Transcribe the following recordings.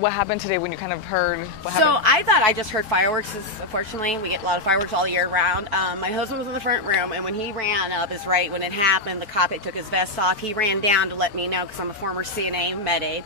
what happened today when you kind of heard what happened? So I thought I just heard fireworks. Unfortunately, we get a lot of fireworks all year round. My husband was in the front room, and when he ran up, is right when it happened, the cop had took his vest off. He ran down to let me know, because I'm a former CNA med aide.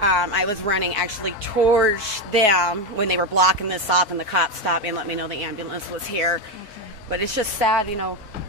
I was running actually towards them when they were blocking this off, and the cop stopped me and let me know the ambulance was here. Okay. But it's just sad,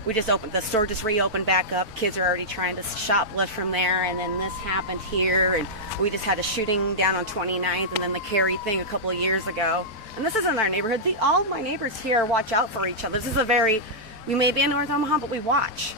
we just opened, the store just reopened back up. Kids are already trying to shoplift from there, and then this happened here, and we just had a shooting down on 29th, and then the Cary thing a couple of years ago. And this isn't our neighborhood. All of my neighbors here watch out for each other. This is we may be in North Omaha, but we watch.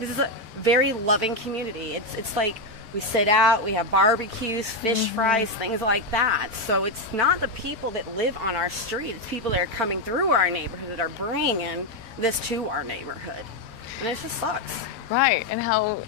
This is a very loving community. It's like, we sit out, we have barbecues, fish fries, things like that. So it's not the people that live on our street. It's people that are coming through our neighborhood that are bringing this to our neighborhood. And it just sucks. Right. And how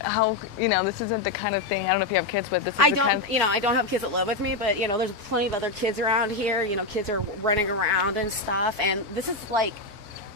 this isn't the kind of thing, I don't know if you have kids, but this is I don't have kids that live with me, but, there's plenty of other kids around here. Kids are running around and stuff. And this is like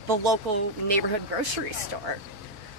the local neighborhood grocery store.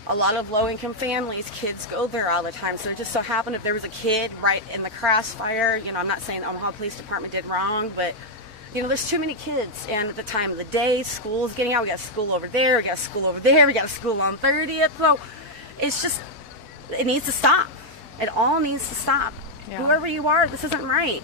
A lot of low-income families, kids go there all the time. So it just so happened if there was a kid right in the crossfire, I'm not saying the Omaha Police Department did wrong, but, there's too many kids. And at the time of the day, school's getting out. We got school over there, we got school over there, we got a school on 30th. So it's just, it needs to stop. It all needs to stop. Yeah. Whoever you are, this isn't right.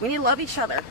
We need to love each other.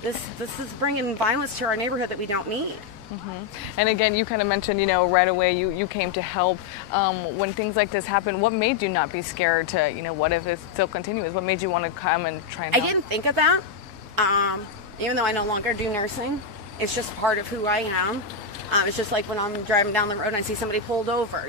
This is bringing violence to our neighborhood that we don't need. And again, you kind of mentioned, right away you came to help. When things like this happen, what made you not be scared to, what if it still continues? What made you want to come and try and help? I didn't think of that. Even though I no longer do nursing, it's just part of who I am. It's just like when I'm driving down the road and I see somebody pulled over,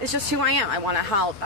It's just who I am. I want to help.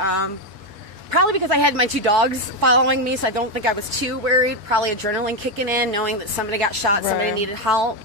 Probably because I had my 2 dogs following me, so I don't think I was too worried. Probably adrenaline kicking in, knowing that somebody got shot, somebody needed help.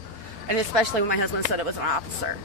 And especially when my husband said it was an officer,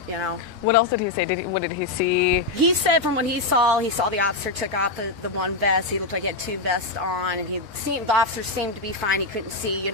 What else did he say? What did he see? He said from what he saw the officer took off the one vest. He looked like he had 2 vests on, and the officer seemed to be fine. He couldn't see,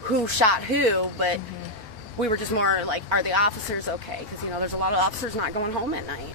who shot who, but we were just more like, are the officers okay? Because, there's a lot of officers not going home at night.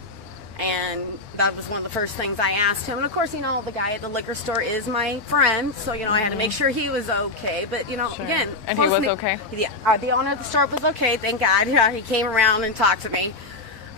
And that was one of the first things I asked him. And, of course, the guy at the liquor store is my friend. So, I had to make sure he was okay. But, again. And he was okay? Yeah. The owner of the store was okay, thank God. He came around and talked to me.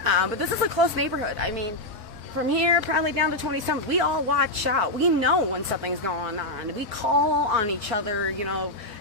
But this is a close neighborhood. I mean, from here probably down to 27th, we all watch out. We know when something's going on. We call on each other.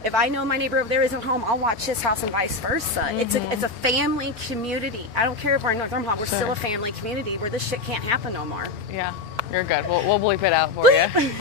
If I know my neighbor over there isn't home, I'll watch his house and vice versa. It's a family community. I don't care if we're in North Omaha, we're still a family community where this shit can't happen no more. Yeah, you're good. We'll bleep it out for you.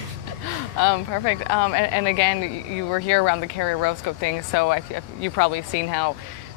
Perfect. And again, you were here around the Cary Roscoe thing, so you've probably seen how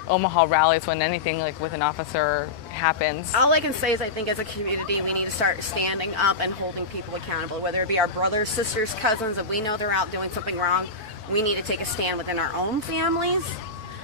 Omaha rallies when anything like with an officer happens. All I can say is I think as a community we need to start standing up and holding people accountable, whether it be our brothers, sisters, cousins. If we know they're out doing something wrong, we need to take a stand within our own families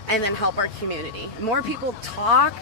and then help our community. The more people talk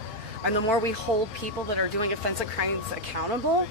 and the more we hold people that are doing offensive crimes accountable,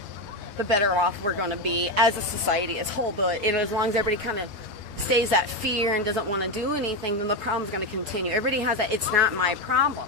the better off we're going to be as a society as a whole. But as long as everybody kind of stays that fear and doesn't want to do anything, then the problem's going to continue. Everybody has that, it's not my problem.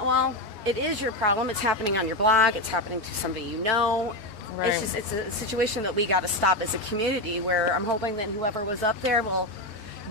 Well, it is your problem. It's happening on your block. It's happening to somebody you know. Right. It's a situation that we got to stop as a community, where I'm hoping that whoever was up there will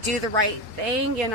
do the right thing, And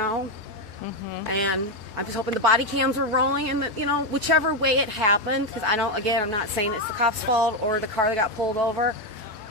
I'm just hoping the body cams were rolling and that, whichever way it happened, because I'm not saying it's the cop's fault or the car that got pulled over.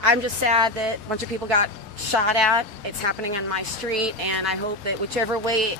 I'm just sad that a bunch of people got shot at. It's happening on my street, and I hope that whichever way,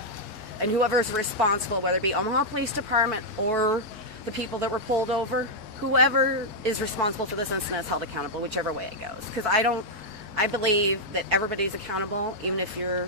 and whoever's responsible, whether it be Omaha Police Department or the people that were pulled over, whoever is responsible for this incident is held accountable, whichever way it goes. Because I believe that everybody's accountable, even if you're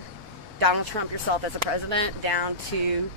Donald Trump yourself as a president, down to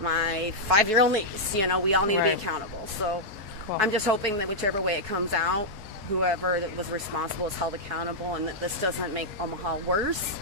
my 5-year-old niece. We all need to be accountable. So cool. I'm just hoping that whichever way it comes out, whoever that was responsible is held accountable, and that this doesn't make Omaha worse.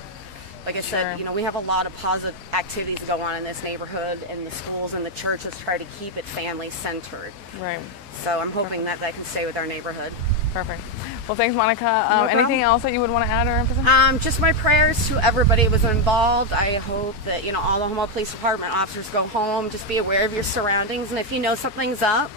Like I said, we have a lot of positive activities that go on in this neighborhood, and the schools and the churches try to keep it family-centered. Right. So I'm hoping that can stay with our neighborhood. Perfect. Well, thanks, Monica. Anything else that you would want to add or emphasize? Just my prayers to everybody who was involved. I hope that, all the Omaha Police Department officers go home. Just be aware of your surroundings, and if you know something's up,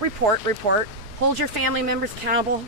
report. Hold your family members accountable.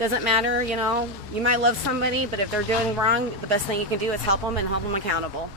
Doesn't matter, you know, you might love somebody, but if they're doing wrong, the best thing you can do is help them and hold them accountable.